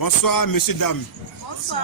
Bonsoir, monsieur, dame. Bonsoir.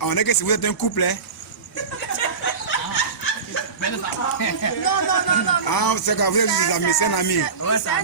Ah, on est que si vous êtes un couple, hein? Non. Ah, c'est quand vous êtes des amis, c'est un ami.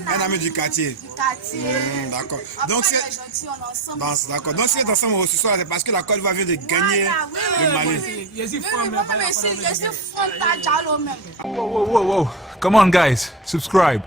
Un ami du quartier. D'accord. Donc, c'est. D'accord. Donc, si vous êtes ensemble ce soir, c'est parce que la Côte d'Ivoire vient de gagner le Mali. Je suis frontalier même. Whoa. Come on, guys. Subscribe.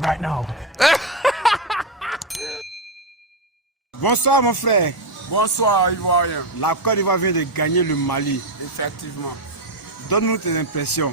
Right now. Bonsoir, mon frère. Bonsoir, Ivoirien. La Côte d'Ivoire vient de gagner le Mali. Effectivement. Donne-nous tes impressions.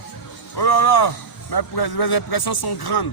Oh là là, mes impressions sont grandes.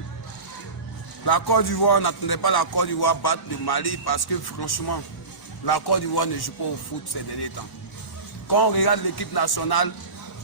La Côte d'Ivoire, on n'attendait pas la Côte d'Ivoire battre le Mali parce que franchement, la Côte d'Ivoire ne joue pas au foot ces derniers temps. Quand on regarde l'équipe nationale,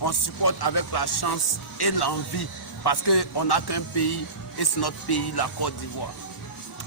on supporte avec la chance et l'envie parce qu'on n'a qu'un pays et c'est notre pays, la Côte d'Ivoire.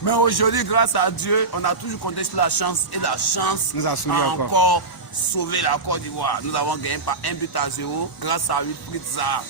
Mais aujourd'hui, grâce à Dieu, on a toujours compté sur la chance et la chance nous a encore sauvé la Côte d'Ivoire. Nous avons gagné par 1-0 grâce à Wilfried Zaha.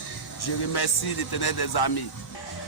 Je remercie l'Éternel des amis.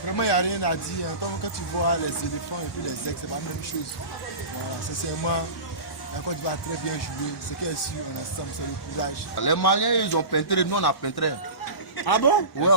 Vraiment, il n'y a rien à dire. Comme quand tu vois les éléphants et puis les ex, c'est pas la même chose. Voilà, sincèrement, la Côte d'Ivoire a très bien joué. Ce qui est sûr, on a ensemble, c'est le courage. Les Maliens, ils ont peintré, nous on a peintré. Ah bon? Oui,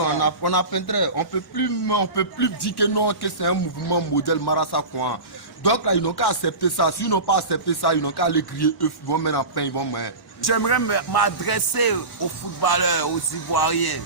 on a peintré. On peut plus dire que non, que c'est un mouvement modèle Marassa quoi. Donc là, ils n'ont qu'à accepter ça. S'ils n'ont pas accepté ça, ils n'ont qu'à aller crier, eux, ils vont mettre en pain, ils vont mettre. J'aimerais m'adresser aux footballeurs, aux Ivoiriens.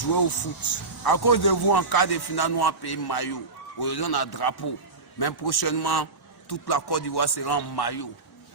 Jouer au foot. À cause de vous, en cas de finale, nous avons payé maillot. Aujourd'hui, on a drapeau. Même prochainement, toute la Côte d'Ivoire sera en maillot.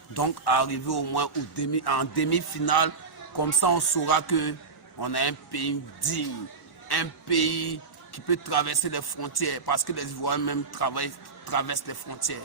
Donc, arriver au moins en demi-finale, comme ça, on saura que on a un pays digne, un pays qui peut traverser les frontières, parce que les Ivoiriens même traversent les frontières.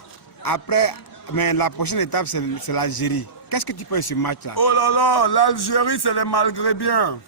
Après, mais la prochaine étape, c'est l'Algérie. Qu'est-ce que tu penses de ce match-là? Oh là là, l'Algérie, c'est les Maghrébiens.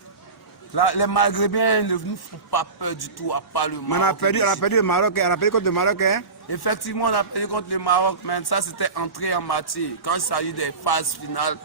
Les Maghrébiens ne nous font pas peur du tout, à part le Maroc. On a perdu le Maroc, on a perdu contre le Maroc, hein? Effectivement, on a perdu contre le Maroc, mais ça c'était entré en matière. Quand il s'agit des phases finales,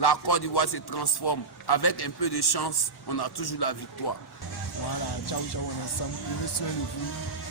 la Côte d'Ivoire se transforme. Avec un peu de chance, on a toujours la victoire. Voilà, ciao, on est ensemble. Prenez soin de vous.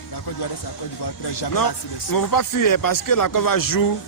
La Côte d'Ivoire, c'est la Côte d'Ivoire, très jamais Non, assez de il ne faut pas fuir parce que la Côte d'Ivoire joue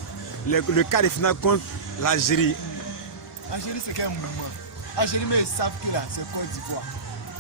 le quart de finale contre l'Algérie. Algérie, c'est quel mouvement? Algérie, mais ils savent que là, c'est Côte d'Ivoire.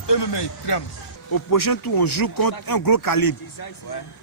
Eux-mêmes, ils tremblent. Au prochain tour, on joue contre un gros calibre.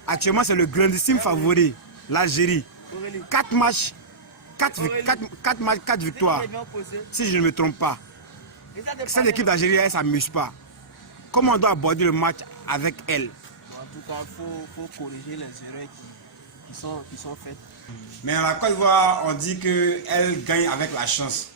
Actuellement, c'est le grandissime favori, l'Algérie. 4 matchs, 4 victoires, si je ne me trompe pas. Cette équipe d'Algérie, elle ne s'amuse pas. Comment on doit aborder le match avec elle? En tout cas, il faut corriger les erreurs qui sont faites. Mais à la Côte d'Ivoire, on dit qu'elle gagne avec la chance.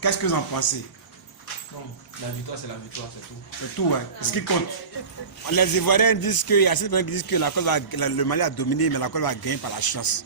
Qu'est-ce que vous en pensez? Non, la victoire, c'est la victoire, c'est tout. C'est tout, hein. Ce qui compte. Les Ivoiriens disent qu'il y a certains qui disent que le Mali a dominé, mais la Côte d'Ivoire a gagné par la chance.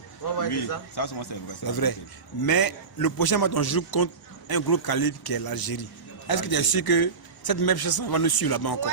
Oui, ça c'est vrai. C'est vrai. Mais le prochain match, on joue contre un gros calibre qui est l'Algérie. Est-ce que tu es sûr que cette même chose va nous suivre là-bas encore?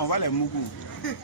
On va les mougou.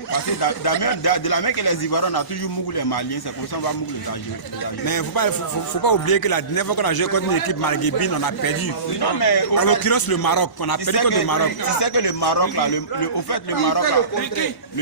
Parce que de la même que les Ivoiriens, on a toujours mougou les Maliens, c'est comme ça qu'on va mougou les Algériens. Mais il ne faut pas oublier que la dernière fois qu'on a joué contre une équipe maghrébine, on a perdu. Non, mais en l'occurrence, le Maroc. On a perdu contre le Maroc. Tu sais que le Maroc, là, au fait, le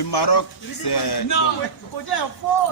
Maroc, c'est.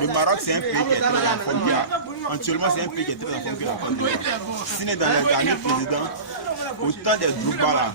Le Maroc, c'est un pays qui est très en forme. Actuellement, c'est un pays qui est très en forme que la Côte d'Ivoire. Si on est dans les derniers présidents, autant des Drouba là.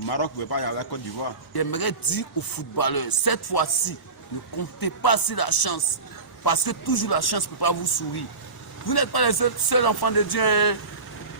Le Maroc ne pouvait pas y aller à la Côte d'Ivoire. J'aimerais dire aux footballeurs, cette fois-ci, ne comptez pas sur la chance. Parce que toujours la chance ne peut pas vous sourire. Vous n'êtes pas les seuls enfants de Dieu. Hein.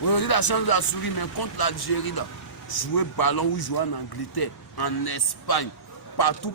Aujourd'hui, la chance de la souris, mais contre l'Algérie, jouer ballon ou jouer en Angleterre, en Espagne, partout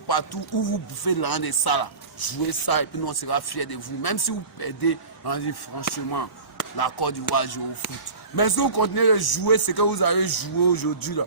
où vous bouffez de l'argent de ça, là, jouez ça et puis nous on sera fiers de vous. Même si vous perdez, on dit franchement, la Côte d'Ivoire joue au foot. Mais si vous continuez de jouer ce que vous avez joué aujourd'hui, là,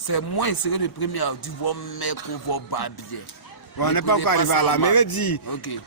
c'est moi qui serai le premier à dire vos mecs qu'on va babiller. On n'est pas encore arrivé à là, mais je dis,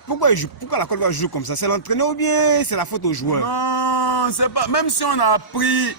pourquoi la Côte d'Ivoire joue comme ça? C'est l'entraîneur ou bien c'est la faute aux joueurs? Non, c'est pas. Même si on a pris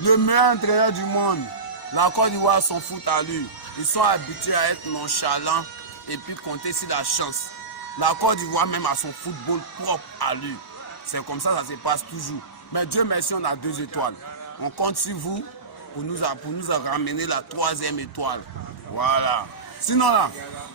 le meilleur entraîneur du monde, la Côte d'Ivoire s'en fout à lui. Ils sont habitués à être nonchalants et puis compter sur la chance. La Côte d'Ivoire même a son football propre à lui. C'est comme ça se passe toujours. Mais Dieu merci, on a 2 étoiles. On compte sur vous pour nous ramener la 3e étoile. Voilà. Sinon là,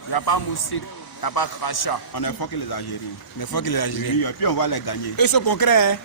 il n'y a pas moustique. t'as pas crachat. On est fort que les Algériens. Mais il faut qu'il ait Oui, Algériens. et puis on va les gagner. Ils sont concrets. Hein?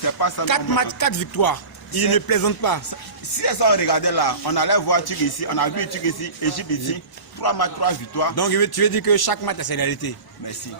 C'est pas ça. 4 matchs, 4 victoires. Ils ne plaisantent pas. Si les gens regardaient là, on allait voir Tchèque ici, on a vu Tchèque ici, Égypte ici. 3 matchs, 3 victoires. Donc tu veux dire que chaque match a sa réalité. Merci.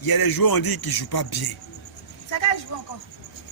Il y a des joueurs, on dit qu'ils ne jouent pas bien. C'est quand je joue encore.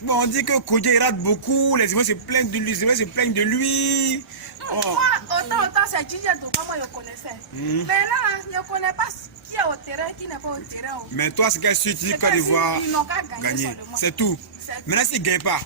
Bon, on dit que Kodja il rate beaucoup, les Ivoiriens se plaignent de lui, les Ivoiriens se plaignent de lui. Moi, autant c'est Gigi Toka, moi je connaissais. Mais là, je ne connais pas qui est au terrain, qui n'est pas au terrain. Mais toi, c'est qu'elle suit, tu dis C'est Côte que d'Ivoire ils n'ont qu'à gagner gagner. seulement. C'est tout. C'est tout. Maintenant, s'ils ne gagnent pas,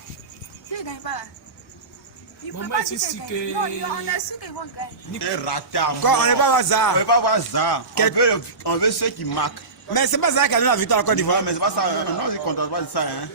S'ils ne gagnent pas, ils Bon, peuvent moi, pas je dire suis qu'ils que- gagnent. Non, on est sûr qu'ils vont gagner. C'est raté à quoi, on n'est pas au On hasard. ne veut pas voir ça. On veut ceux qui marquent. Mais c'est pas ça qui a donné la victoire à la Côte d'Ivoire. Mais c'est pas ça. Non, je ne contente pas de ça. Hein.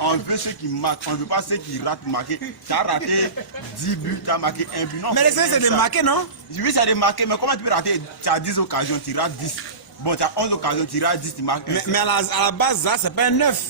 On veut ceux qui marquent. On ne veut pas ceux qui ratent marquer. Tu as raté 10 buts, tu as marqué 1 but. Non, Mais les c'est de marquer, non? Oui, c'est de marquer. Mais comment tu peux rater? Tu as 10 occasions, tu rates 10. Bon, tu as 11 occasions, tu rates 10, tu marques. Mais à la base, ça, c'est pas un 9.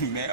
Mais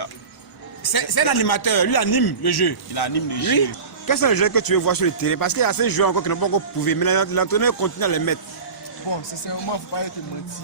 C'est un animateur, lui anime le jeu. il anime les Oui. jeux. Quels sont les joueurs que tu veux voir sur le terrain? Parce qu'il y a ces joueurs encore qui n'ont pas encore prouvé. Mais l'entraîneur continue à les mettre. Bon, sincèrement, il ne faut pas être menti.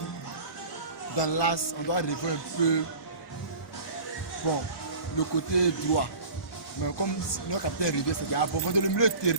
Dans l'as, on doit revoir un peu bon, le côté droit. Mais comme notre capitaine revient, c'est à propos de le milieu de terrain,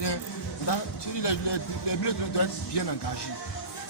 les milieux de terrain doivent être bien engagés.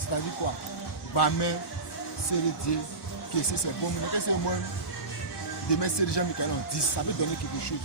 C'est-à-dire quoi? Bamin, Sérédier, Kessé, c'est bon, mais quand c'est moins de mettre Sérédier Michael en 10, ça peut donner quelque chose.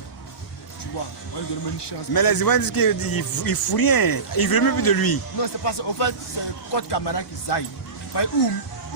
Tu vois, on lui donne une chance. Mais les Ivoiriens disent qu'il ne fout rien. Ils veulent même plus de lui. Non, c'est pas ça. En fait, c'est le code camarade qui zaille.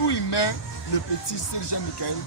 Où il met le petit Sergent Michael,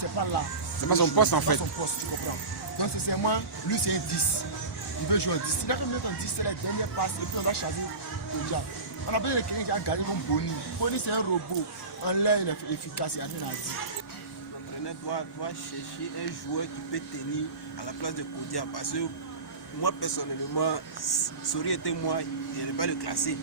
c'est pas là. C'est pas son poste en fait. C'est pas son poste, tu comprends. Donc, c'est moi, lui c'est un 10. Il veut jouer un 10. Il a que mettre un 10, c'est la dernière passe et puis on va choisir déjà. On a besoin de quelqu'un qui a gagné comme Boni. Boni c'est un robot. En l'air, il est efficace, il n'y a rien à dire. L'entraîneur doit chercher un joueur qui peut tenir à la place de Kodja parce que moi personnellement, ça aurait été moi, je n'ai pas le classer.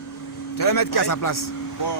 Tu vas mettre qui à sa place? Bon,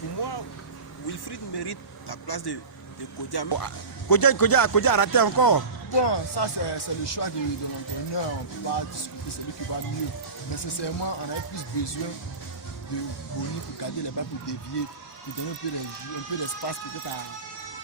pour moi, Wilfried mérite la place de Kodja. Kodja a raté encore. Bon, ça c'est le choix de l'entraîneur. On ne peut pas discuter, c'est lui qui va mieux. Mais sincèrement, on avait plus besoin de Boni pour garder les balles, pour dévier, pour donner un peu d'espace peut-être à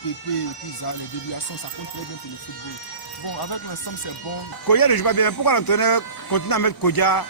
Pépé et puis Zah, les déviations, ça compte très bien pour le football. Bon, avec l'ensemble, c'est bon. Kodja ne joue pas bien. Mais pourquoi l'entraîneur continue à mettre Kodja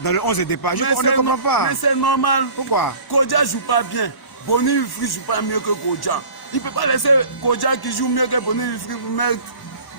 dans le 11 de départ? On ne comprend pas. Mais c'est normal. Pourquoi? Kodja joue pas bien. Boni Wilfried joue pas mieux que Kodja. Il ne peut pas laisser Kodja qui joue mieux que Boni Wilfried pour mettre.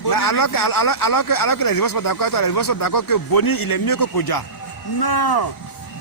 Alors que les Ivoiriens sont d'accord, les Ivoiriens sont d'accord que Boni il est mieux que Kodja. Non,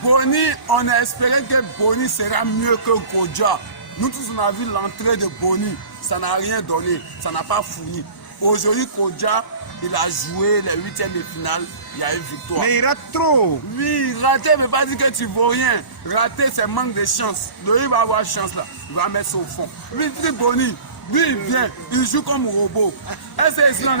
Boni, on a espéré que Boni sera mieux que Kodja. Nous tous on a vu l'entrée de Boni, ça n'a rien donné, ça n'a pas fourni. Aujourd'hui Kodja, il a joué les 8e de finale, il y a une victoire. Mais il rate trop. Oui, rater ne veut pas dire que tu ne vaux rien. Rater, c'est manque de chance. Donc il va avoir chance là, il va mettre ça au fond. Wilfried Boni, lui il vient, il joue comme robot. Est-ce que si on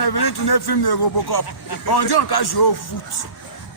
est venu tourner un film de Robocop, on dit on peut jouer au foot.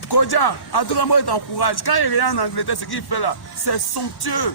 Kodja, à tout le monde t'encourage. Quand il est en Angleterre, ce qu'il fait là, c'est somptueux.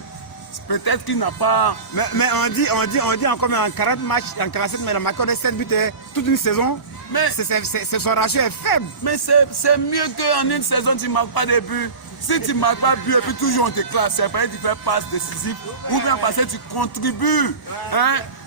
Peut-être qu'il n'a pas. Mais on dit encore, mais en 40 matchs, en 47 matchs, il a marqué 7 buts toute une saison. Mais son ratio est faible. Mais c'est mieux qu'en une saison, tu ne marques pas de but. Si tu ne marques pas de but et puis toujours on te classe, c'est pas que tu fais passe décisive ou bien parce que tu contribues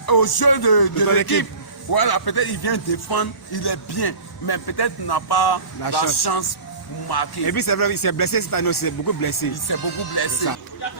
au jeu de l'équipe. Voilà, peut-être il vient défendre, il est bien, mais peut-être il n'a pas la chance pour marquer. Et puis c'est vrai, il s'est blessé cette année, il s'est beaucoup blessé. Il s'est beaucoup blessé.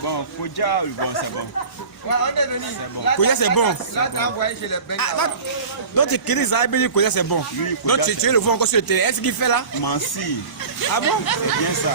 Bon, Kodja, bon, c'est bon. Kodja, c'est bon. Donc tu connais ça, Kodja, c'est bon. Oui, donc tu le vois encore sur le terrain. Est-ce qu'il fait là? Mansi. Ah bon? C'est bien ça.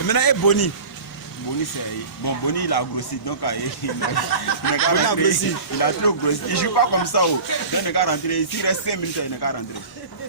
Et maintenant, et Boni. Boni, c'est. Bon, Boni, il a grossi. Donc, il a trop grossi. Il ne joue pas comme ça. Donc, il n'est qu'à rentrer. S'il reste 5 minutes, il n'est qu'à rentrer.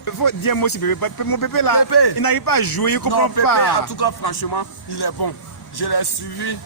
Il faut dire moi aussi, Pépé. Mon Pépé là, il n'arrive pas à jouer, il ne comprend Pépé, pas. en tout cas, franchement, il est bon. Je l'ai suivi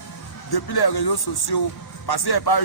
depuis les réseaux sociaux parce qu'il n'a pas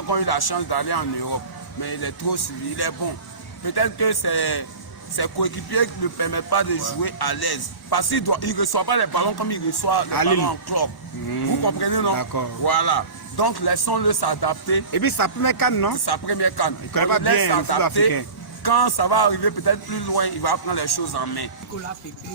encore eu la chance d'aller en Europe. Mais il est trop suivi, il est bon. Peut-être que ses coéquipiers ne permettent pas de jouer à l'aise. Parce qu'il ne reçoit pas les ballons comme il reçoit les ballons en club. Vous comprenez, non? D'accord. Voilà. Donc laissons-le s'adapter. Et puis sa première canne, non? Sa première canne. Il ne connaît pas bien le foot africain. Quand ça va arriver peut-être plus loin, il va prendre les choses en main. Nicolas Pépé,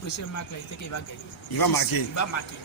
prochain match, il sait qu'il va gagner. Il va marquer. Il va marquer.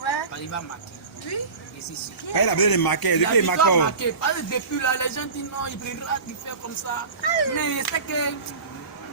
Ouais. Il va marquer. Oui. Et c'est sûr. Quand il a besoin de marquer, La depuis il victoire marque. marquée. Parce que depuis là, les gens disent non, il brillera, il fait comme ça. Mais il sait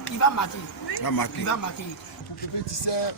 qu'il va marquer. Il va marquer. Il va marquer. Pour Pépé, tu sais,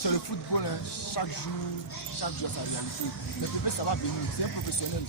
c'est le football, hein. Chaque jour a sa réalité. Mais Pépé, ça va venir, c'est un professionnel.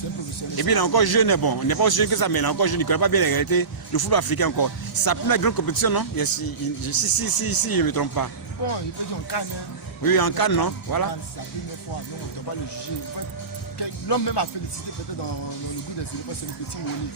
C'est un professionnel. Et puis il est encore jeune, bon, il n'est pas aussi jeune que ça, mais il est encore jeune, il ne connaît pas bien les réalités. Le football africain encore. C'est sa première grande compétition, non? Si je ne me trompe pas. Bon, il peut dire en Cannes, hein. Oui, en Cannes, non? Voilà. C'est la première fois, non, on ne doit pas le juger. En fait, l'homme même a félicité peut-être dans le goût des éléphants, c'est le petit Moni.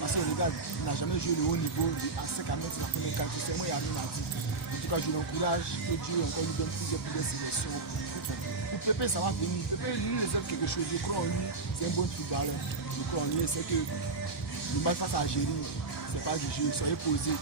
Parce que le gars, il n'a jamais joué le haut niveau, à 5 à 9, c'est la première carte, c'est moi, il y a rien à dire. En tout cas, je l'encourage, que Dieu encore lui donne plusieurs sélections. Pour Pépé, ça va venir. Pépé, lui, il réserve quelque chose. Je crois en lui, c'est un bon footballeur. Je crois en lui, c'est que le match face à Algérie, c'est pas du jeu, soyez posés.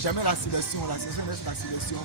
Jamais la sélection reste la sélection.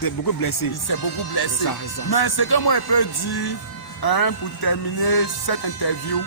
Il est beaucoup blessé. Il s'est beaucoup blessé. C'est ça. Mais ce que moi je peux dire, hein, pour terminer cette interview,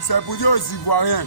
c'est pour dire aux Ivoiriens,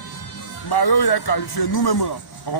Mario il est qualifié, nous-mêmes là,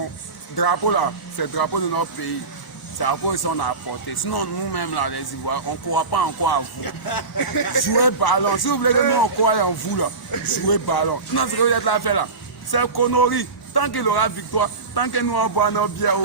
drapeau là, c'est le drapeau de notre pays. C'est à quoi on a apporté. Sinon nous-mêmes là, les Ivoiriens, on ne croit pas encore à vous. Jouez ballon. Si vous voulez que nous on croit en vous là, jouez ballon. Sinon ce que vous êtes là à faire là, c'est connerie. Tant qu'il aura victoire, tant que nous on boit nos bières.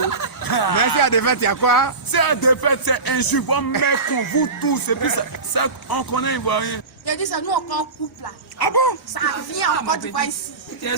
Merci à défaite, il y a quoi? C'est la défaite, c'est injuste. Bon, mec, vous tous, et puis ça, on connaît Ivoirien. Il dit ça, nous encore couple là. Ah bon? Ça vient encore du voix ici.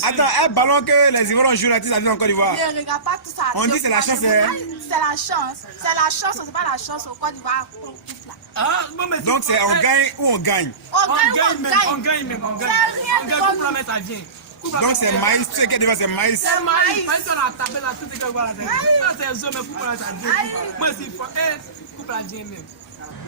Attends, un ballon que les Ivoiriens jouent là, ça vient en Côte d'Ivoire. Ne regarde pas tout ça. On dit c'est la chance, hein? C'est la chance. C'est la chance, c'est pas la chance au Côte d'Ivoire. Ah, bon, mais Donc c'est on gagne ou on gagne. On gagne même. On gagne couple là, mais ça vient. Donc c'est maïs, tu sais qu'est-ce que c'est maïs? C'est maïs. Maïs, on a tapé là, tout est que voilà. C'est un mais couple là, ça vient. Moi, c'est couple là, vient même.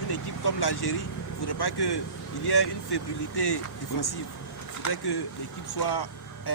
Une équipe comme l'Algérie, il ne faudrait pas qu'il y ait une fébrilité défensive. Il faudrait que l'équipe soit,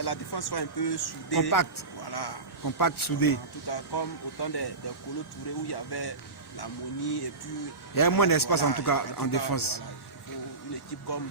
la défense soit un peu soudée. Compact. Voilà. Compact, soudé. En tout cas, comme au temps des Kolo Touré où il y avait l'harmonie et puis... Il y a moins d'espace en tout cas en défense. Voilà, une équipe comme...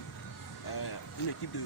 une équipe de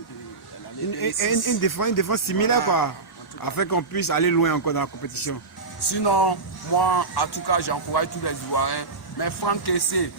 une défense similaire quoi, afin qu'on puisse aller loin encore dans la compétition. Sinon, moi, en tout cas, j'encourage tous les Ivoiriens. Mais Franck Kessé,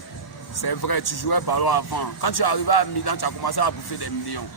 c'est vrai, tu jouais ballon avant. Quand tu es arrivé à Milan, tu as commencé à bouffer des millions.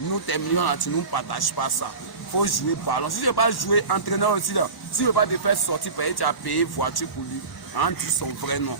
Nous, tes millions là, tu ne nous partages pas ça. Il faut jouer ballon. Si tu ne veux pas jouer entraîneur aussi, là, si tu ne veux pas te faire sortir, tu as payé voiture pour lui. On dit son vrai nom.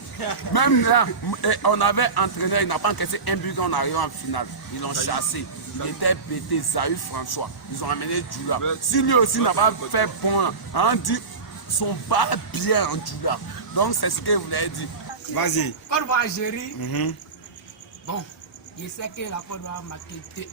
Même là, on avait entraîné, il n'a pas encaissé un but quand on arrive en finale. Ils l'ont chassé. Il était pété, Zahir François. Ils ont amené Dula. Si lui aussi n'a pas fait bon, on dit son bas bien en Dula. Donc c'est ce que vous voulez dire. Vas-y. Côte d'Ivoire, Algérie. Bon, je sais que la Côte d'Ivoire a marqué 2-1.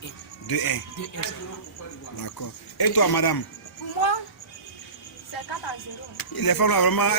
2-1. D'accord. Et toi, madame? Pour moi, c'est 4-0. Les femmes, là, vraiment,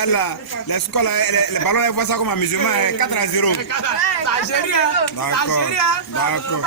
les scores, les ballons, elles voient ça comme un musulman, 4-0. C'est Algérie, D'accord.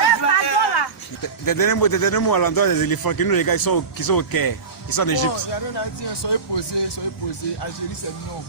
Des derniers mots à l'endroit des éléphants, que nous, les gars, qui sont au Caire, ils sont en Égypte. Il n'y a rien à dire, soyez posés. Algérie, c'est non.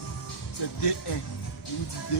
C'est D1. Il dit D1.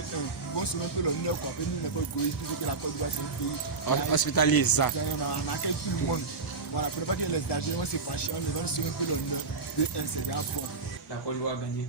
Bon, c'est un peu l'honneur qu'on appelle nous, n'est pas égoïste, puisque la Côte d'Ivoire, c'est un pays. Hospitalier, c'est ça. On accueille tout le monde. Voilà, pour ne pas que les Algériens se fâchent, on les donne sur un peu l'honneur. D1, c'est bien fort. La Côte d'Ivoire a gagné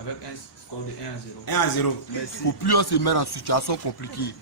avec un score de 1-0. 1-0. Pour plus on se met en situation compliquée.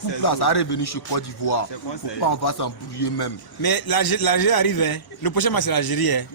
Pour là, ça arrive venir chez Côte d'Ivoire. Pourquoi on va s'embrouiller même? Mais l'Algérie arrive, hein. Le prochain match c'est l'Algérie. Hein.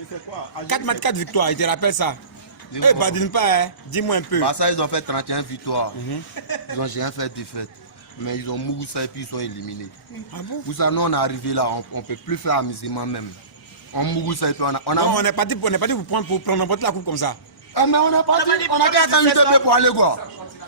4 matchs, 4 victoires, il te rappelle ça? Eh, badine pas, hein. Dis-moi un peu. Bah ça, ils ont fait 31 victoires. Ils n'ont rien fait défaite. Mais ils ont mouru ça et puis ils sont éliminés. Ah bon? Vous savez, nous on est arrivé là, on ne peut plus faire amusement même. On mouru ça et puis on a... Non, on est parti pour prendre n'importe la coupe comme ça. Ah mais on est parti, on a qu'à attendre UTP pour aller quoi.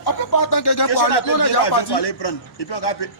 On peut pas attendre quelqu'un pour aller, on est déjà parti. Et puis on va appeler.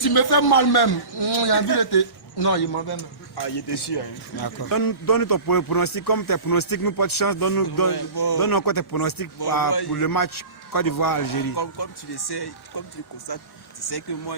Tu me fais mal même. Il y a envie de... Non, il m'en fait même. Ah, il était sûr. D'accord. Donne-nous ton pronostic, comme tes pronostics nous portent chance, donne encore tes pronostics pour le match Côte d'Ivoire-Algérie. Comme tu le sais, comme tu le constates, tu sais que moi,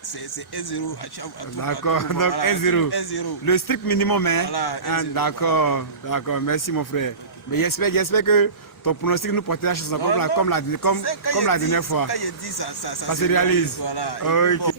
c'est 1-0 à chaque fois. D'accord, donc 1-0. Le strict minimum, hein? Voilà, D'accord, merci mon frère. Mais j'espère que Ton pronostic nous portait la chance comme la dernière fois. Quand il dit ça Ça se réalise. Voilà. Ok.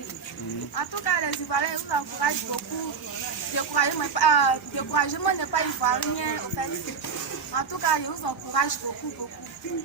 En tout cas, les Ivoiriens vous encouragent beaucoup. Découragement n'est pas ivoirien, en fait. En tout cas, je vous encourage beaucoup.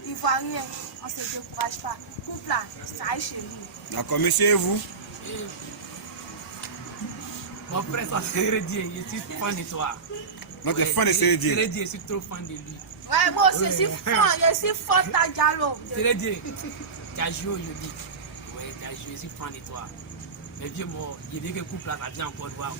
Ivoiriens, on ne se décourage pas. Couple là, ça aille chez lui. D'accord, monsieur et vous? Mon frère, c'est Sérédier, je suis fan de toi. Donc, tu es fan de Sérédier? Sérédier, je suis trop fan de lui. Ouais, moi aussi, je suis fan de Diallo. Sérédier, tu as joué aujourd'hui. Oui, tu as joué, je suis fan de toi. Mais vieux, moi, il dit que le couple là, ça vient encore voir.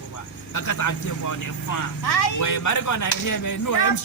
Quand ça vient, on est fan. Ouais, Marie, on n'a rien, mais nous, on aime chaud.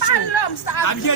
La vie,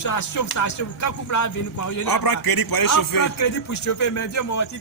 ça chauffe. Quand le couple là vient, on prend crédit pour aller chauffer. On prend crédit pour chauffer, mais vieux, moi, il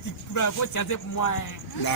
faut tienter pour moi.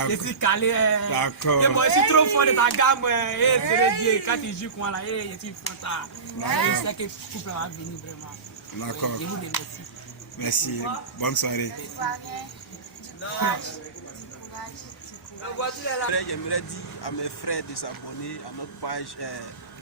Je suis calé. D'accord. Mais moi, je suis trop fan de ta gamme. Sérédier, quand tu joues, moi, là, je suis fan de ça. Je sais que le couple va venir vraiment. D'accord. Je vous remercie. Merci. Bonne soirée. J'aimerais dire à mes frères de s'abonner à notre page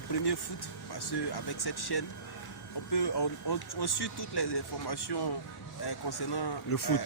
Premier Foot parce qu'avec cette chaîne, on suit toutes les informations concernant le foot.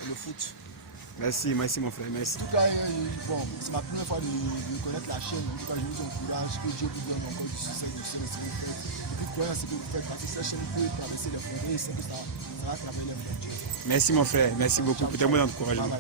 Merci mon frère, merci. En tout cas, bon, c'est ma première fois de connaître la chaîne. En tout cas, je vous encourage, que Dieu vous donne encore du succès sur le foot. Et puis, croyez en ce que vous faites parce que cette chaîne peut traverser les frontières et c'est que ça va traverser les frontières. Merci mon frère, merci beaucoup pour tes mots d'encouragement.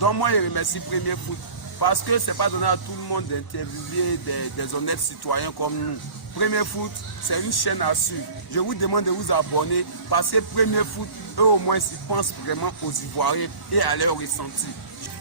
Donc moi, je remercie Premier Foot parce que ce n'est pas donné à tout le monde d'interviewer des honnêtes citoyens comme nous. Premier Foot, c'est une chaîne à suivre. Je vous demande de vous abonner parce que Premier Foot, eux au moins, ils pensent vraiment aux Ivoiriens et à leur ressenti.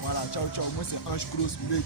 Voilà, ciao. Moi, c'est Ange Kroos, vous voulez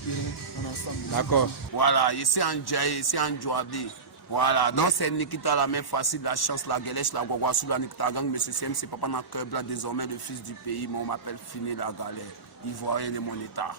on ensemble. D'accord. Voilà, ici en Djaï, ici en Djouabé. Voilà, donc c'est Nikita la main facile, la chance, la galèche, la guaguassou, la Nikita gang, mais c'est papa dans le cœur blanc, désormais le fils du pays, mais on m'appelle Fini la galère, Ivoirien de mon état.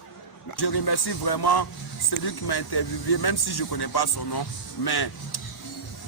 Je remercie vraiment celui qui m'a interviewé, même si je ne connais pas son nom, mais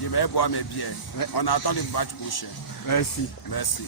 il m'a boire mes biens. Ouais. On attend le match prochain. Merci. Merci.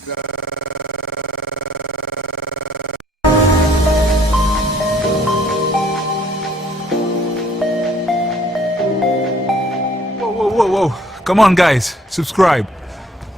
Whoa. Come on, guys. Subscribe.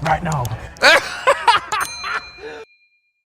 Right now.